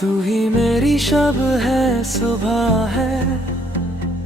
तू ही मेरी शब है, सुबह है,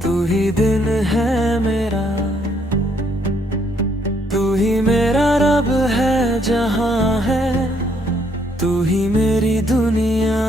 तू ही दिन है मेरा। तू ही मेरा रब है, जहां है, तू ही मेरी दुनिया।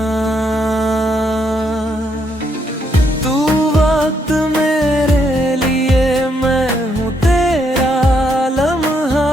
तू वक्त मेरे लिए, मैं हूँ तेरा लम्हा।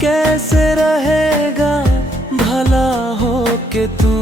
कैसे रहेगा भला हो के तू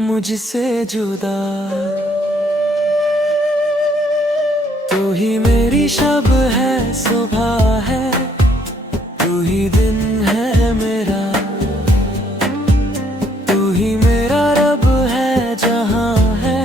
मुझसे जुदा। तू ही मेरी शब है, सुबह है, तू ही दिन है मेरा। तू ही मेरा रब है, जहां है,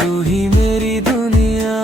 तू ही मेरी दुनिया।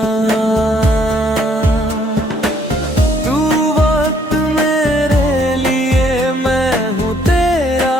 तू वक्त मेरे लिए, मैं हूँ तेरा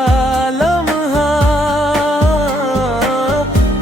लम्हा।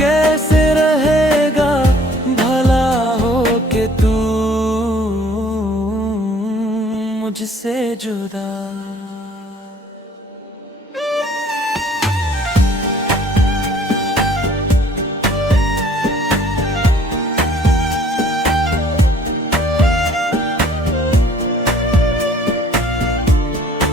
कैसे रहेगा भला हो के तू मुझसे जुदा।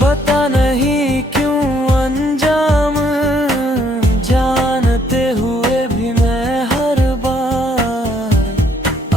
पता नहीं क्यों अंजाम जानते हुए भी मैं हर बार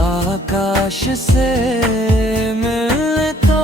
आकाश से मिलता।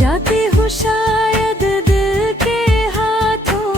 जाती हूँ शायद दिल के हाथों,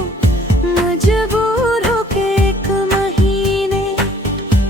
मजबूर हो के एक महीने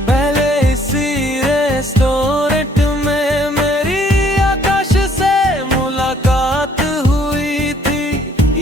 पहले इसी रेस्टोरेंट में मेरी आकाश से मुलाकात हुई थी।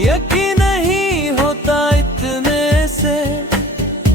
यकीन नहीं होता इतने से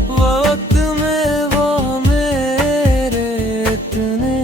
वक्त में वो मेरे इतने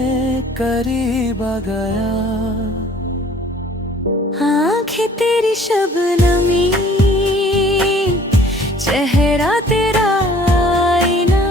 करीब आ गया। आँखें तेरी शबनमी, चेहरा तेरा आईना।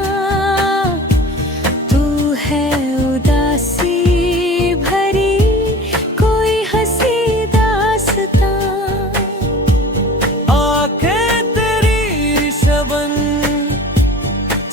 तू है उदासी भरी कोई हंसी दास्तां। आँखें तेरी शबन,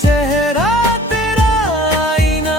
चेहरा तेरा आईना।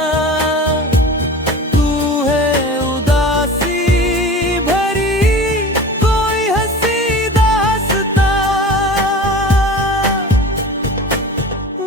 तू है उदासी भरी कोई हंसी दास्तां।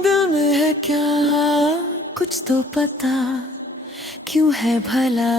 दिल में है क्या कुछ तो पता, क्यों है भला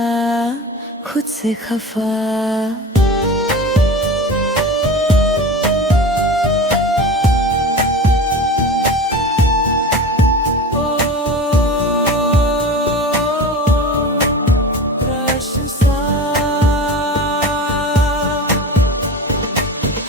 खुद से खफा।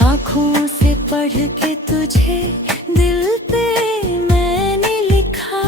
आँखों से पढ़ के तुझे दिल पे मैंने लिखा।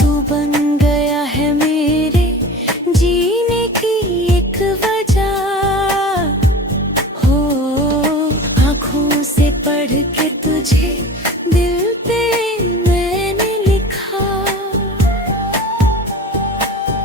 तू बन गया है मेरे जीने की एक वजह। हो आँखों से पढ़ के तुझे दिल पे मैंने लिखा।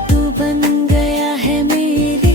तू बन गया है मेरे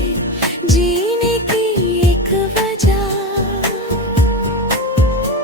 जीने की एक वजह।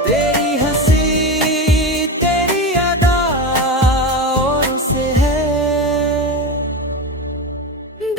तेरी हंसी तेरी अदा और से है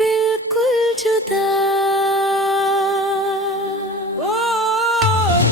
बिल्कुल जुदा। ओ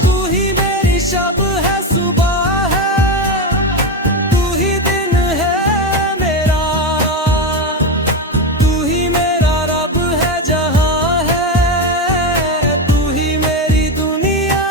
तू ही मेरी शब है, सुबह है, तू ही दिन है मेरा। तू ही मेरा रब है, जहां है, तू ही मेरी दुनिया।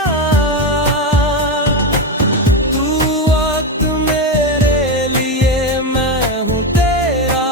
तू वक्त मेरे लिए, मैं हूँ तेरा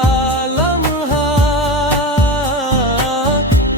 लम्हा।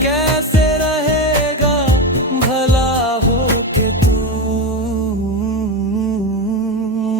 कैसे रहेगा भला हो के तू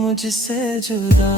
मुझसे जुदा।